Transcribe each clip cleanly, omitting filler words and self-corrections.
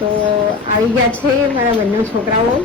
તો આવી ગયા છે મારા બંને છોકરાઓ.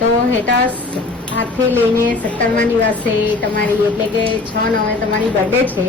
તો હેતાશ આજથી લઈને 17મા દિવસે તમારી એટલે કે 6 નવે તમારી બર્થડે છે.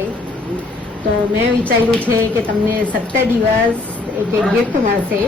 તો મેં વિચાર્યું છે કે તમને 17 દિવસ એક ગિફ્ટ મળશે.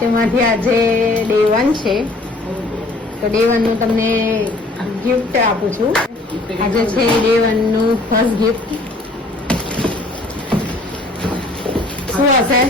તેમાંથી આજે ડે 1 છે. તો ડે 1 નું તમને ગિફ્ટ આપું છું. આજે છે ડે 1 નું ફર્સ્ટ ગિફ્ટ. શું હશે?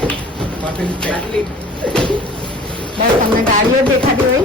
બસ તમને ગાડીઓ દેખાતી હોય,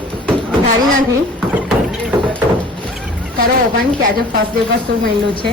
ગાડી નથી. કરો ઓપન કે આજે ફર્સ્ટ ડે પર શું મળ્યું છે.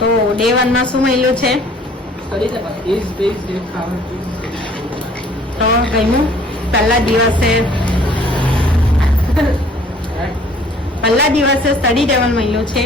તો ડે 1 માં શું મળ્યું છે? તો ગયું પહેલા દિવસે સ્ટડી ટેબલ મળ્યું છે.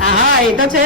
હા એ તો છે.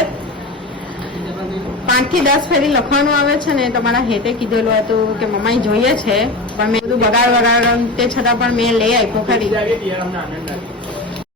5 થી 10 ફેરી લખવાનું આવે છે ને. તમારા હેતે કીધેલું હતું કે મમ્માએ જોઈએ છે, પણ મેં બધું બગાડ તે છતાં પણ મેં લઈ આપ્યો ખરી.